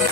নাম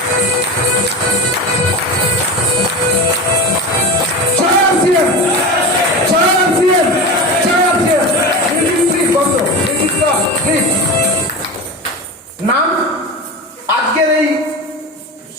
আজকের এই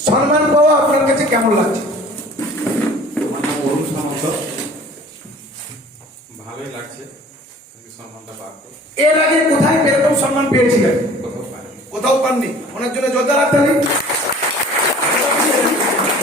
সম্মান পাওয়া আপনার কাছে কেমন লাগছে? অরুণ সামন্ত, ভালোই লাগছে সম্মানটা পাবো। এর আগে কোথায় এরকম সম্মান পেয়েছিলেন? কোথাও পাইনি। কোথাও পাননি। ওনার জন্য জোরদার হাততালি।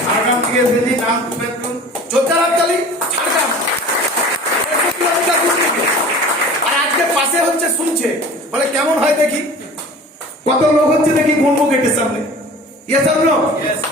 ঝাড়গ্রাম থেকে এসেছি, নাম জোরদার হাততালি। ঝাড়গ্রাম আর আজকে পাশে হচ্ছে শুনছে, বলে কেমন হয় দেখি, কত লোক হচ্ছে দেখি গুনবো গেটের সামনে। ইয়ে সব লোক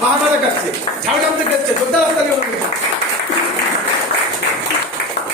বাহানা দেখাচ্ছে, ঝাড়গ্রাম থেকে এসছে, জোরদার হাততালি।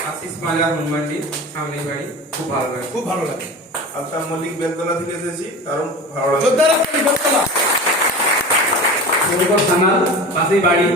আশিস মালা হনুমানজি, সামনে বাড়ি, খুব ভালো লাগে। খুব ভালো লাগে। আলতাফ মল্লিক বেলতলা থেকে এসেছি, কারণ ভালো লাগে। জোরদার হাততালি। বেলতলা সানাল, পাশেই বাড়ি।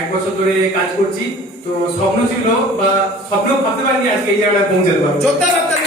1 বছর ধরে কাজ করছি, তো স্বপ্ন ছিল বা স্বপ্ন ভাবতে পারিনি আজকে এই জায়গায় পৌঁছাতে পারবো। জোরদার হাততালি।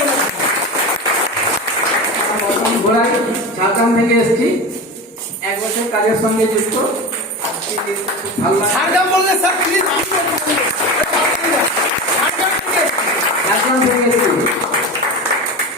ঘোড়ায় ঝাড়গ্রাম থেকে এসেছি, 1 বছর কাজের সঙ্গে যুক্ত। ভালো লাগে। ঝাড়গ্রাম বললে স্যার প্লিজ। ঝাড়গ্রাম থেকে এসেছি।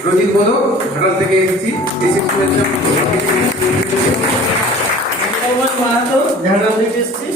রোজিত বদক, ঘাটাল থেকে এসেছি। ঝাড়গ্রাম থেকে এসেছি।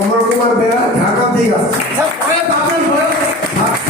অমর কুমার বেরা, ঝাড়গ্রাম থেকে আসছে। স্যার বয়স আপনার বয়স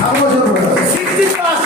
7 বছর বয়স। 60 প্লাস।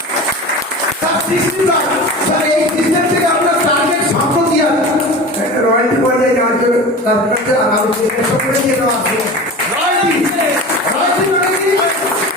Sir 60 plus. স্যার এই সিস্টেম থেকে আপনার টার্গেট সম্পত্তি আছে। রয়্যালটি পর্যায়ে যাওয়ার জন্য তার কাছে আগামী দিনে সকলে নিয়ে নেওয়া আছে। রয়্যালটি মানে কি?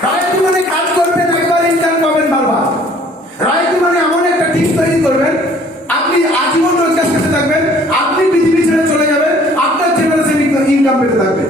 রয়্যালটি মানে কাজ করবেন একবার, ইনকাম পাবেন বারবার। রয়্যালটি মানে এমন একটা টিম তৈরি করবেন, আপনি আজীবন রোজগার করতে থাকবেন, আপনি পৃথিবী ছেড়ে চলে যাবেন, আপনার জেনারেশন ইনকাম পেতে থাকবে।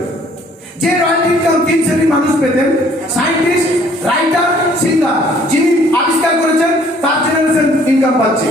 যে রয়্যালটি ইনকাম 3 শ্রেণীর মানুষ পেতেন, সায়েন্টিস্ট, রাইটার, সিঙ্গার। যিনি আবিষ্কার করেছেন তার জেনারেশন ইনকাম পাচ্ছে,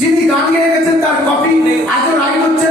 যিনি গান গেয়ে গেছেন তার কপি আজও রাইট হচ্ছে,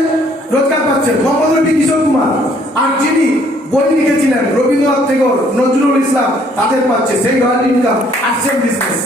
রোজগার পাচ্ছেন, মোহাম্মদ রবি, কিশোর কুমার। আর যিনি বই লিখেছিলেন রবীন্দ্রনাথ ঠাকুর, নজরুল ইসলাম, তাদের পাচ্ছে সেই রয়্যালটি ইনকাম। আসছেন বিজনেস।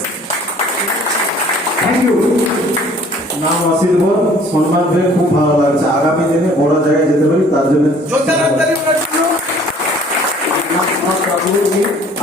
Thank you. নাম আশীর্বাদ, সম্মান পেয়ে খুব ভালো লাগছে। আগামী দিনে বড় জায়গায় যেতে পারি তার জন্য যোদ্ধা রাজধানী ওনার জন্য।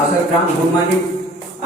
আসার গ্রাম হনুমানি।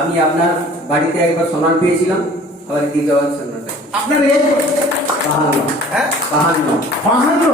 আমি আপনার বাড়িতে একবার সম্মান পেয়েছিলাম, আবার দ্বিতীয়বার সম্মানটা। আপনার এজ 52। হ্যাঁ 52। 52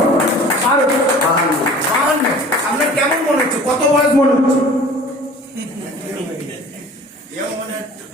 আর 52। 52। আপনার কেমন মনে হচ্ছে? কত বয়স মনে হচ্ছে?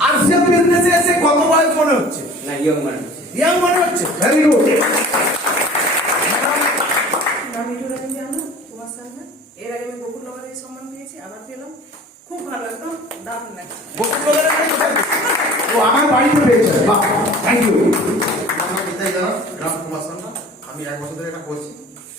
আর সে বিজনেসে এসে কত বয়স মনে হচ্ছে? না, ইয়ং মানুষ। ইয়াং মনে হচ্ছে। Very good. এর আগে আমি বকুলনগরে সম্মান পেয়েছি, আবার পেলাম। খুব ভালো, একদম দারুণ লাগছে। ও আমার বাড়িতে পেয়েছে। বাহ, থ্যাংক ইউ। আমি 1 বছর ধরে এটা করছি,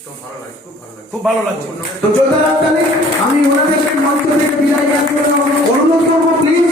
তো ভালো লাগে, খুব ভালো লাগে। খুব ভালো লাগছে। তো যোদ্ধা রাজধানী, আমি ওনাদেরকে মঞ্চ থেকে বিদায় দেওয়ার জন্য অনুরোধ করবো, প্লিজ।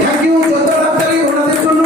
থ্যাংক ইউ যোদ্ধা রাজধানী, ওনাদের জন্য।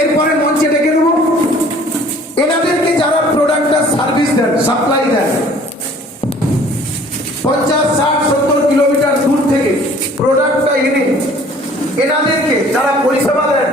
এরপরে মঞ্চে ডেকে নেব এনাদেরকে যারা প্রোডাক্টটা সার্ভিস দেন, সাপ্লাই দেন। 50, 60, 70 কিলোমিটার দূর থেকে প্রোডাক্টটা এনে এনাদেরকে যারা পরিষেবা দেন,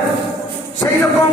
সেই রকম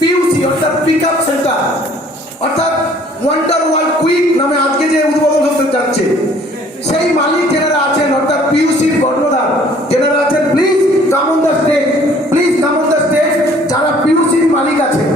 পিউসি অর্থাৎ পিক আপ সেন্টার অর্থাৎ ওয়ান্ডার ওয়ার্ল্ড কুইক নামে আজকে যে উদ্বোধন হতে যাচ্ছে, সেই মালিক যারা আছেন অর্থাৎ পিউসির কর্ণধার যারা আছেন, please come on the stage, please come on the stage. যারা পিউসির মালিক আছেন,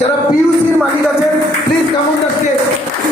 যারা পিউসির মালিক আছেন, please come on the stage.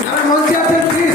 যারা মঞ্চে আছেন, প্লিজ,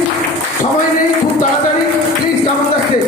সময় নেই, খুব তাড়াতাড়ি, please come on the stage.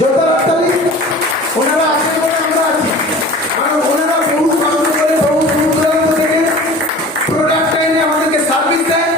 যোদ্ধা রাজধানী, ওনারা আছেন বলে আমরা আছি, কারণ ওনারা বহু কষ্ট করে বহু দূর দূরান্ত থেকে প্রোডাক্টটা এনে আমাদেরকে সার্ভিস দেয়,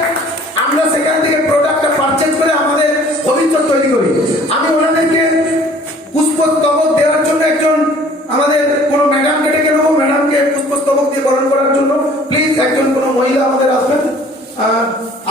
আমরা সেখান থেকে প্রোডাক্টটা পারচেজ করে আমাদের ভবিষ্যৎ তৈরি করি। আমি ওনাদেরকে পুষ্পস্তবক দেওয়ার জন্য একজন আমাদের কোনো ম্যাডামকে ডেকে নেবো, ম্যাডামকে পুষ্পস্তবক দিয়ে বরণ করার জন্য প্লিজ একজন কোনো মহিলা আমাদের আসবেন,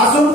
আসুন।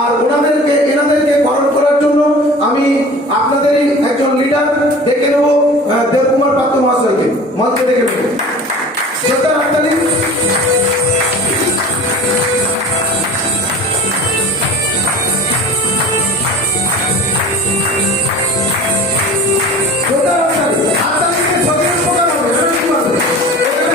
আর ওনাদেরকে এনাদেরকে বরণ করার জন্য আমি আপনাদেরই একজন লিডার ডেকে নেবো, দেবকুমার পাত্র মহাশয়কে মঞ্চে ডেকে নেবো। যোদ্ধা রাজধানী,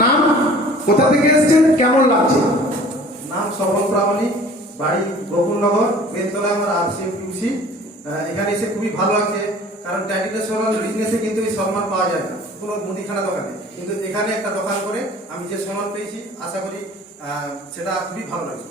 নাম, কোথা থেকে এসেছেন, কেমন লাগছে? নাম স্বপন প্রামাণিক, বাড়ি বকুলনগর, বেলতলা, আমার RCMPC। এখানে এসে খুবই ভালো লাগছে, কারণ ট্র্যাডিশনাল বিজনেসে কিন্তু এই সম্মান পাওয়া যায় না কোনো মুদিখানা দোকানে, কিন্তু এখানে একটা দোকান করে আমি যে সম্মান পেয়েছি আশা করি সেটা খুবই ভালো লাগছে।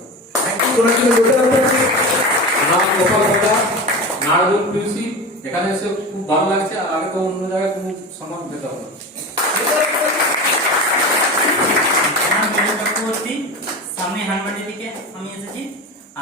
তোরা কি বলতে পারবেন? নাম গোপাল ঘোটা, নারায়ণ পিউসি। এখানে এসে খুব ভালো লাগছে, আগে তো অন্য জায়গায় কোনো সম্মান পেতাম না। চক্রবর্তী, সামনে হানবাটি থেকে আমি এসেছি।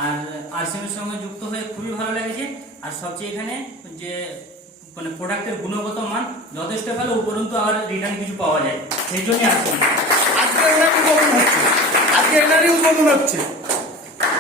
আর আরসিএমের সঙ্গে যুক্ত হয়ে খুবই ভালো লেগেছে। আর সবচেয়ে এখানে যে মানে প্রোডাক্টের গুণগত মান যথেষ্ট ভালো, উপরন্তু আবার রিটার্ন কিছু পাওয়া যায়, সেই জন্যই আসছি। আজকে এনারই উদ্বোধন হচ্ছে, আজকে এনারই উদ্বোধন হচ্ছে।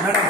ম্যাডাম,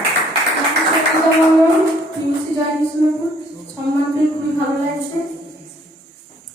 সম্মান পেয়ে খুবই ভালো লাগছে।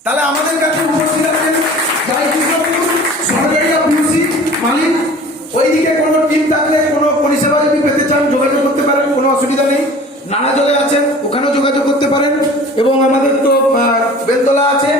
তাহলে আমাদের কাছে উপস্থিত আছেন জয় কৃষ্ণপুর সরকারিয়া পিউসি মালিক। ওইদিকে কোনো টিম থাকলে, কোনো পরিষেবা যদি পেতে চান যোগাযোগ করতে পারেন, কোনো অসুবিধা নেই। নানাজলে আছেন, ওখানেও যোগাযোগ করতে পারেন। এবং আমাদের তো বেলতলা আছে,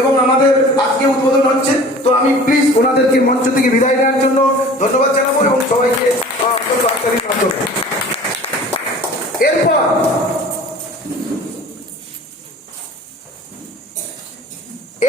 এবং আমাদের আজকে উদ্বোধন হচ্ছে। তো আমি প্লিজ ওনাদেরকে মঞ্চ থেকে বিদায় নেওয়ার জন্য ধন্যবাদ জানাবো এবং সবাইকে হাততালির মাধ্যমে।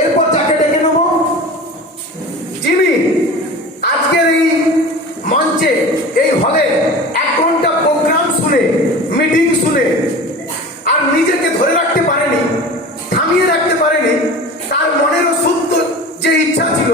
এরপর যাকে ডেকে নেব, যিনি আজকের এই মঞ্চে, এই হলে 1 ঘন্টা প্রোগ্রাম শুনে, মিটিং শুনে আর নিজেকে ধরে রাখতে পারেনি, থামিয়ে রাখতে পারেনি। তার মনেরও সুপ্ত যে ইচ্ছা ছিল,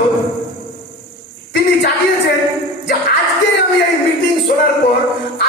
তিনি জানিয়েছেন যে আজকে আমি এই মিটিং শোনার পর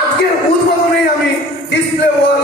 আজকের উদ্বোধনেই আমি ডিসপ্লে ওয়াল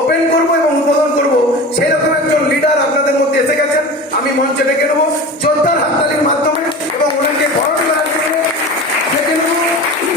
ওপেন করব এবং উদ্বোধন করব। সেই রকম একজন লিডার আপনাদের মধ্যে এসে গেছেন। আমি মঞ্চে ডেকে নেব জোরদার হাততালির মাধ্যমে, এবং ওনাকে বরণ করার জন্য ডেকে নেব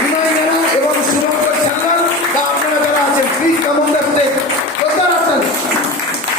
বিনয় মেহরা এবং শুভঙ্কর সান্যাল, বা আপনারা যারা আছেন প্লিজ কেমন দেখতে জোরদার হাততালি।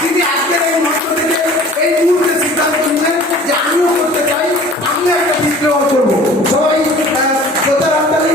তিনি আজকের এই মঞ্চ থেকে এই মুহূর্তে সিদ্ধান্ত নিলেন যে আমিও করতে চাই, আমিও একটা ডিসপ্লে ওয়াল করবো। সবাই জোরদার হাততালি।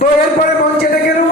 তো এরপরে মঞ্চে ডেকে নেব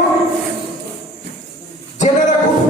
জেলেরা খুব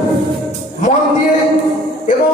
মন দিয়ে এবং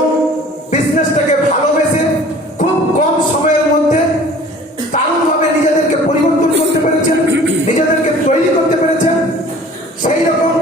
বিজনেসটাকে ভালোবেসে খুব কম সময়ের মধ্যে দারুণভাবে নিজেদেরকে পরিবর্তন করতে পেরেছেন, নিজেদেরকে তৈরি করতে পেরেছেন। সেই রকম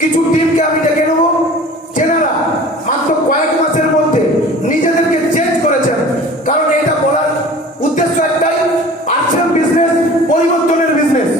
কিছু টিমকে আমি ডেকে নেব, জেনারা মাত্র কয়েক মাসের মধ্যে নিজেদেরকে চেঞ্জ করেছেন। কারণ এটা বলার উদ্দেশ্য একটাই, আরসিএম বিজনেস পরিবর্তনের বিজনেস।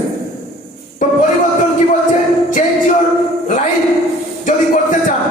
তো পরিবর্তন কি বলছে? Change your life. যদি করতে চান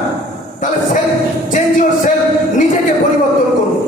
তাহলে সেলফ চেঞ্জ ইউর সেলফ, নিজেকে পরিবর্তন করুন।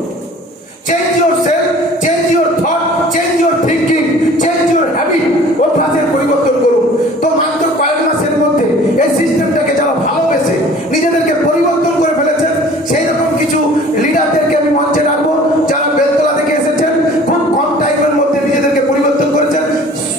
Change your self, change your thought, change your thinking, change your habit, অভ্যাসের পরিবর্তন করুন। তো মাত্র কয়েক মাসের মধ্যে এই সিস্টেমটাকে যারা ভালোবেসে নিজেদেরকে পরিবর্তন করে ফেলেছেন, সেই রকম কিছু লিডারদেরকে আমি মঞ্চে রাখবো, যারা বেলতলা থেকে এসেছেন, খুব কম টাইমের মধ্যে নিজেদেরকে পরিবর্তন করেছেন।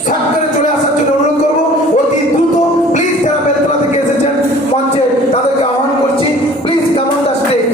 সাত করে চলে আসার জন্য অনুরোধ করবো অতি দ্রুত। প্লিজ যারা বেলতলা থেকে এসেছেন মঞ্চে, তাদেরকে আহ্বান করছি, please come on the stage.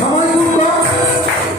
সময় খুব কম,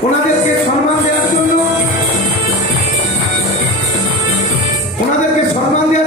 ওনাদেরকে সম্মান দেওয়ার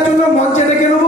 জন্য মঞ্চে ডেকে নেব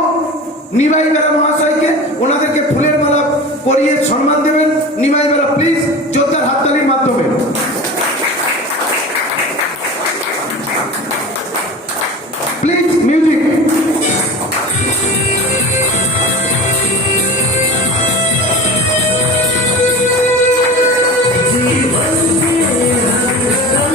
নিমাই বেরা মহাশয়কে। ওনাদেরকে ফুলের মালা পরিয়ে সম্মান দেবেন। নিমাই বেরা প্লিজ জোরদার হাততালির মাধ্যমে। Please music.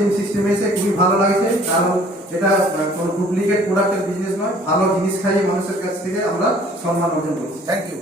আরসিএম সিস্টেমে এসে খুবই ভালো লাগছে, কারণ এটা কোনো ডুপ্লিকেট প্রোডাক্টের বিজনেস নয়, ভালো জিনিস খাইয়ে মানুষের কাছ থেকে আমরা সম্মান অর্জন করছি। Thank you.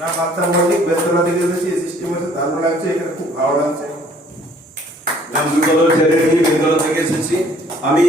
না বাচ্চা মল্লিক বেতলা থেকে এসেছি, এই সিস্টেমে দারুণ লাগছে, এখানে খুব ভালো লাগছে। নাম দুর্গদল ছেড়ে নিয়ে বেঙ্গল থেকে এসেছি। আমি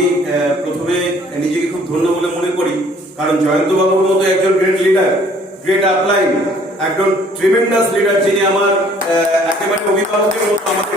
প্রথমে নিজেকে খুব ধন্য বলে মনে করি, কারণ জয়ন্ত বাবুর মতো একজন গ্রেট লিডার, গ্রেট আপলাইন, একজন ট্রিমেন্ডাস লিডার, যিনি আমার একেবারে অভিভাবকের মতো আমাকে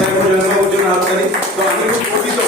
জয়ন্তবাবুর জন্য হাততালি। তো আমি খুব গর্বিত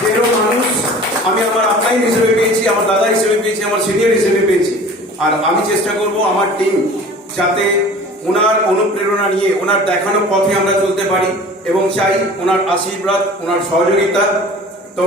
যে এরকম মানুষ আমি আমার আপলাইন হিসেবে পেয়েছি, আমার দাদা হিসেবে পেয়েছি, আমার সিনিয়র হিসেবে পেয়েছি। আর আমি চেষ্টা করব আমার টিম যাতে ওনার অনুপ্রেরণা নিয়ে ওনার দেখানো পথে আমরা চলতে পারি, এবং চাই ওনার আশীর্বাদ, ওনার সহযোগিতা। তো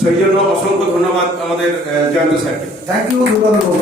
সেই জন্য অসংখ্য ধন্যবাদ আমাদের জয়ন্ত স্যারকে। Thank you Durgababu.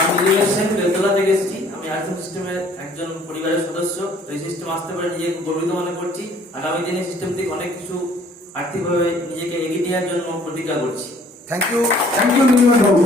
আমি নীলেশ সেন বেলতলা থেকে এসেছি। আমি আরসিএম সিস্টেমের একজন পরিবারের সদস্য। এই সিস্টেম আসতে পারে নিজেকে গর্বিত মনে করছি। আগামী দিনে সিস্টেম থেকে অনেক কিছু আর্থিকভাবে নিজেকে এগিয়ে নেওয়ার জন্য প্রতিজ্ঞা করছি। থ্যাংক ইউ নীলিমা বাবু।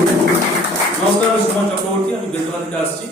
নমস্কার, আমি সুমন চক্রবর্তী, আমি বেলতলা থেকে আসছি।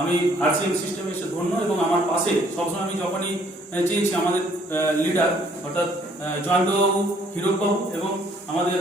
আমি আরসিএম সিস্টেমে এসে ধন্য, এবং আমার পাশে সবসময় আমি যখনই চেয়েছি আমাদের লিডার অর্থাৎ জয়ন্তবাবু, হীরকবাবু এবং আমাদের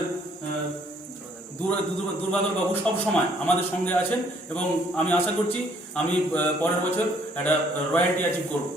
দুর্বাদল বাবু সব সময় আমাদের সঙ্গে আছেন, এবং আমি আশা করছি আমি পরের বছর একটা রয়্যালটি অ্যাচিভ করবো।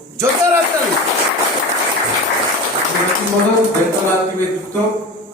বেতলা টিমে যুক্ত,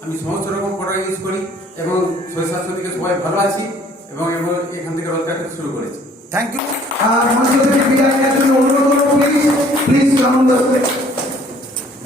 আমি সমস্ত রকম প্রোডাক্ট ইউজ করি এবং শরীর স্বাস্থ্য থেকে সবাই ভালো আছি, এবং এখান থেকে রোজগার করতে শুরু করেছি। Thank you. আর মঞ্চ থেকে বিদায় নেওয়ার জন্য অনুরোধ করবো, প্লিজ আনন্দ।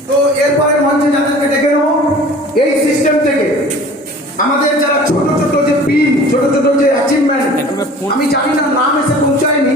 তো এরপরে মঞ্চে যাদেরকে ডেকে নেবো, এই সিস্টেম থেকে আমাদের যারা ছোট ছোট যে পিন, ছোট ছোট যে অ্যাচিভমেন্ট, আমি জানি না নাম এসে পৌঁছায়নি,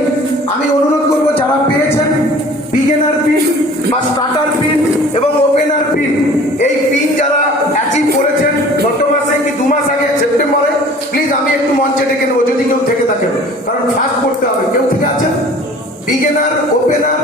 আমি অনুরোধ করবো যারা পেয়েছেন বিগিনার পিন বা স্টার্টার পিন এবং ওপেনার পিন, এই পিন যারা অ্যাচিভ করেছেন গত মাসে কি 2 মাস আগে সেপ্টেম্বরে, প্লিজ আমি একটু মঞ্চে ডেকে নেবো যদি কেউ থেকে থাকেন, কারণ ফার্স্ট করতে হবে। কেউ থেকে আছেন বিগিনার, ওপেনার,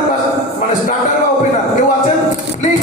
মানে স্টার্টার বা ওপেনার কেউ আছেন? Please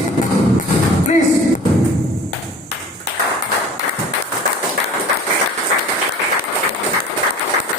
please.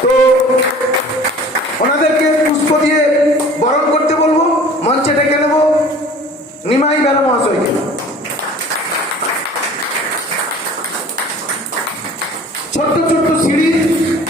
তো ওনাদেরকে পুষ্প দিয়ে বরণ করতে বলবো, মঞ্চে ডেকে নেবো নিমাই বেলা মহাশয়কে। ছোট্ট ছোট্ট সিঁড়ি,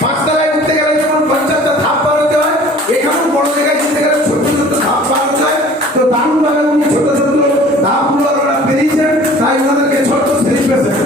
5 তলায় উঠতে গেলে যেমন 50টা ধাপ পার হতে হয়, এখানেও বড় জায়গায় উঠতে গেলে ছোট্ট ছোট্ট ধাপ পার হতে হয়। তো দারুণ ভাবে উনি ছোট ছোট ধাপগুলো ওরা পেরিয়েছেন, তাই ওনাদেরকে ছোট্ট সিঁড়ি পেয়েছেন।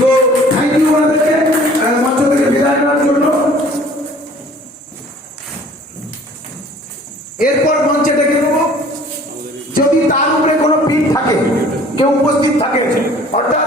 তো থ্যাংক ইউ ওনাদেরকে মঞ্চ থেকে বিদায় নেওয়ার জন্য। এরপর মঞ্চে ডেকে নেবো, যদি তার উপরে কোনো পিন থাকে, কেউ উপস্থিত থাকে, অর্থাৎ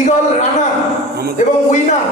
ইগল, রানার এবং উইনার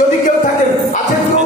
যদি কেউ থাকেন, আছেন তো?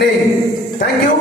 নেই। Thank you.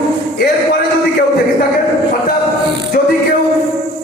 এরপরে যদি কেউ থেকে থাকেন, অর্থাৎ যদি কেউ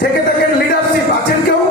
থেকে থাকেন লিডারশিপ, আছেন কেউ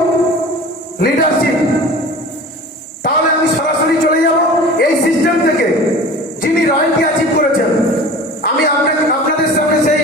লিডারশিপ, তাহলে আমি সরাসরি চলে যাব এই সিস্টেম থেকে যিনি রয়্যালটি অ্যাচিভ করেছেন। আমি আপনাদের সামনে সেই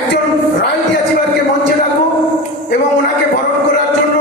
একজন রয়্যালটি অ্যাচিভারকে মঞ্চে ডাকবো, এবং ওনাকে বরণ করার জন্য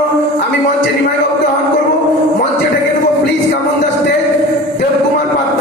আমি মঞ্চে নিমাই বাবুকে আহ্বান করবো। মঞ্চে ডেকে নেবো, please come on the stage, Debkumar Patra.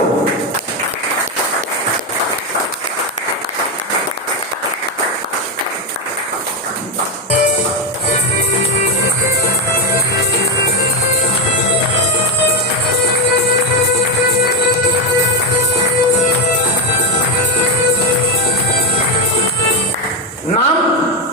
নাম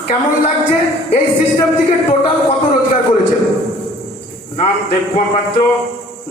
কেমন লাগছে? এই সিস্টেম থেকে টোটাল কত রোজগার করেছেন? নাম দেবকুমার পাত্র,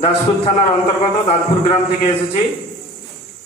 দাসপুর থানার অন্তর্গত দাসপুর গ্রাম থেকে এসেছি।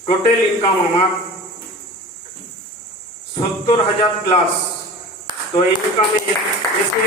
টোটাল ইনকাম আমার 70,000 প্লাস। তো এই ইনকামে এসে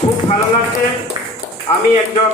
খুব ভালো লাগছে। আমি একজন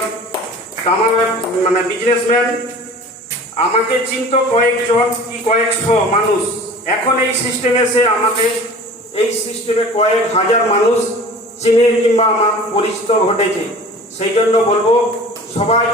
মানে বিজনেসম্যান, আমাকে চিনত কয়েকজন কি কয়েকশো মানুষ, এখন এই সিস্টেমে এসে আমাকে এই সিস্টেমে কয়েক হাজার মানুষ চিনে কিংবা আমার পরিচিত ঘটেছে। সেই জন্য বলবো সবাই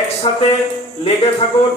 একসাথে লেগে থাকুন,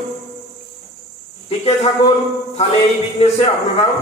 টিকে থাকুন, তাহলে এই বিজনেসে আপনারাও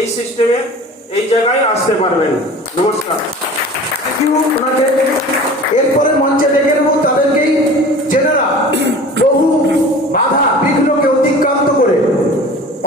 এই সিস্টেমে এই জায়গায় আসতে পারবেন। নমস্কার। এরপরে মঞ্চে ডেকে নেব তাদেরকেই, যেনারা বহু বাধা বিঘ্নকে অতিক্রান্ত করে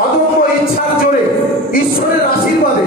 অদম্য ইচ্ছার জোরে ঈশ্বরের আশীর্বাদে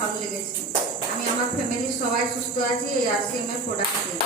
ভালো লেগেছে। আমি আমার ফ্যামিলির সবাই সুস্থ আছি এই RCM এর প্রোডাক্ট দিয়ে।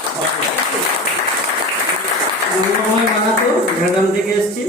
মনোময় মাহাতো ঝাড়গ্রাম থেকে এসেছি।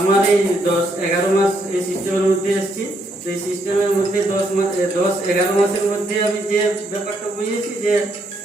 আমার এই 10-11 মাস এই সিস্টেমের মধ্যে এসেছি। এই সিস্টেমের মধ্যে 10-11 মাসের মধ্যে আমি যে ব্যাপারটা বুঝেছি যে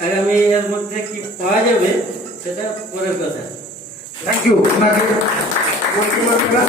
আগামী এর মধ্যে কি পাওয়া যাবে সেটা পরের কথা। থ্যাংক ইউ ওনাকে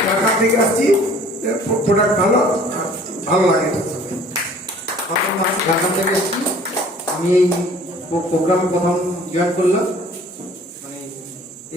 ঢাকা থেকে আসছি প্রোডাক্ট ভালো লাগে। ঢাকা থেকে এসেছি। আমি এই প্রোগ্রামে প্রথম জয়েন করলাম, মানে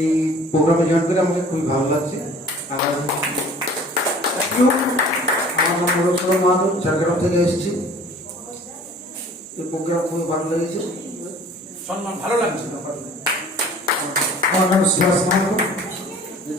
এই প্রোগ্রামে জয়েন করে আমাকে খুবই ভালো লাগছে। আর থ্যাংক ইউ। আমার নাম মুরব্বর মাহাতো, ঝাড়গ্রাম থেকে এসেছি। এই প্রোগ্রাম খুবই ভালো লেগেছে। সম্মান ভালো লাগছে। আমার নাম সুভাষ মাহাতো,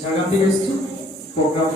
ঝাড়গ্রাম থেকে এসেছি। প্রোগ্রাম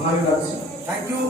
ভালো লাগছে। Thank you.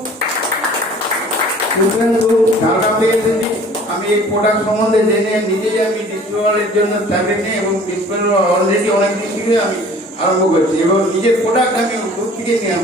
ঝাড়গ্রাম থেকে এসেছি। আমি এই প্রোডাক্ট সম্বন্ধে জেনে নিজেই আমি ডিসপ্লের জন্য ট্যাবলেট নিই এবং ডিসপ্লে অলরেডি অনেক দিন থেকে আমি আরম্ভ করছি এবং নিজের প্রোডাক্ট আমি দূর থেকে নিয়ে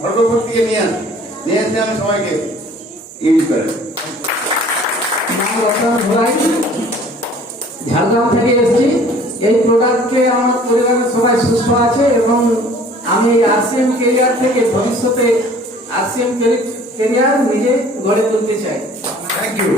খড়গপুর থেকে নিয়ে এসে আমি সবাইকে ইউজ করি। ঝাড়গ্রাম থেকে এসেছি। এই প্রোডাক্টে আমার পরিবারের সবাই সুস্থ আছে এবং আমি RCM ক্যারিয়ার থেকে ভবিষ্যতে RCM ক্যারিয়ার নিজে গড়ে তুলতে চাই। Thank you.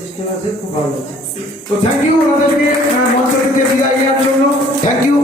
সিস্টেম আছে, খুব ভালো লাগছে। তো থ্যাংক ইউ ওনাদেরকে মঞ্চ থেকে বিদায় দেওয়ার জন্য। Thank you.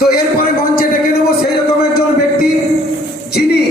তো এরপরে মঞ্চে ডেকে নেবো সেই রকম একজন ব্যক্তি যিনি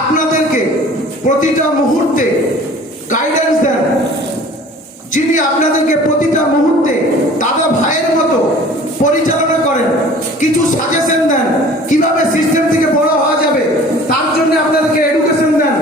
আপনাদেরকে প্রতিটা মুহূর্তে গাইডেন্স দেন, যিনি আপনাদেরকে প্রতিটা মুহূর্তে দাদা ভাইয়ের মতো পরিচালনা করেন, কিছু সাজেশন দেন কিভাবে সিস্টেম থেকে বড় হওয়া যাবে, তার জন্য আপনাদেরকে এডুকেশন দেন,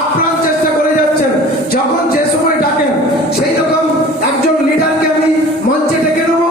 আপ্রাণ চেষ্টা করে যাচ্ছেন। যখন যে সময় ডাকেন সেই রকম একজন লিডারকে আমি মঞ্চে ডেকে নেব।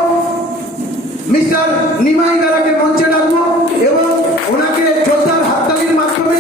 মিস্টার নিমাই দাদাকে মঞ্চে ডাকবো এবং ওনাকে জোরদার হাততালির মাধ্যমে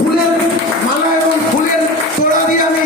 ফুলের মালা এবং ফুলের তোড়া দিয়ে আমি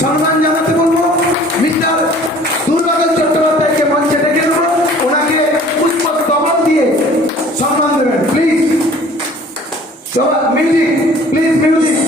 সম্মান জানাতে বলবো। মিস্টার দুর্গাদল চট্টোপাধ্যায়কে মঞ্চে ডেকে নেব, ওনাকে পুষ্প দমন দিয়ে সম্মান দেবেন। Please music, please music.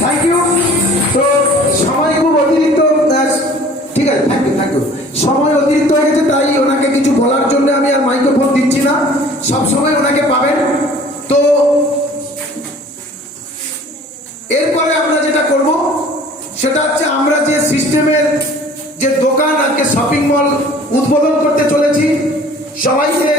Thank you. তো সময় খুব অতিরিক্ত, ঠিক আছে, থ্যাংক ইউ, থ্যাংক ইউ। সময় অতিরিক্ত হয়ে গেছে, তাই ওনাকে কিছু বলার জন্য আমি আর মাইক্রোফোন দিচ্ছি না, সবসময় ওনাকে পাবেন। তো এরপরে আমরা যেটা করব সেটা হচ্ছে আমরা যে সিস্টেমের যে দোকান আজকে শপিং মল উদ্বোধন করতে চলেছি, সবাইকে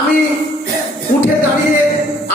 আমি উঠে দাঁড়িয়ে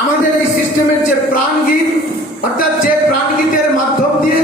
আমাদের এই সিস্টেমের যে প্রাণগীত, অর্থাৎ যে প্রাণগীতের মাধ্যম দিয়ে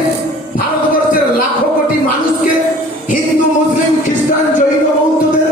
ভারতবর্ষের লাখো কোটি মানুষকে, হিন্দু মুসলিম খ্রিস্টান জৈন বৌদ্ধদের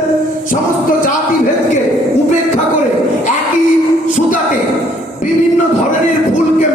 সমস্ত জাতিভেদকে উপেক্ষা করে একই সুতাতে বিভিন্ন ধরনের ফুলকে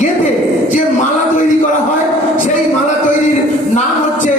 গেঁথে যে মালা তৈরি করা হয়, সেই মালা তৈরির নাম হচ্ছে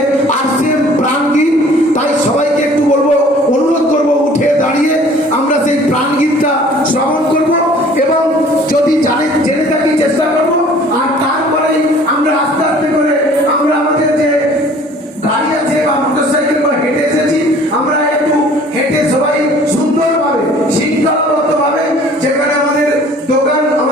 RCM প্রাণগীত। তাই সবাইকে একটু বলবো, অনুরোধ করবো উঠে দাঁড়িয়ে আমরা সেই প্রাণগীতটা শ্রবণ করব।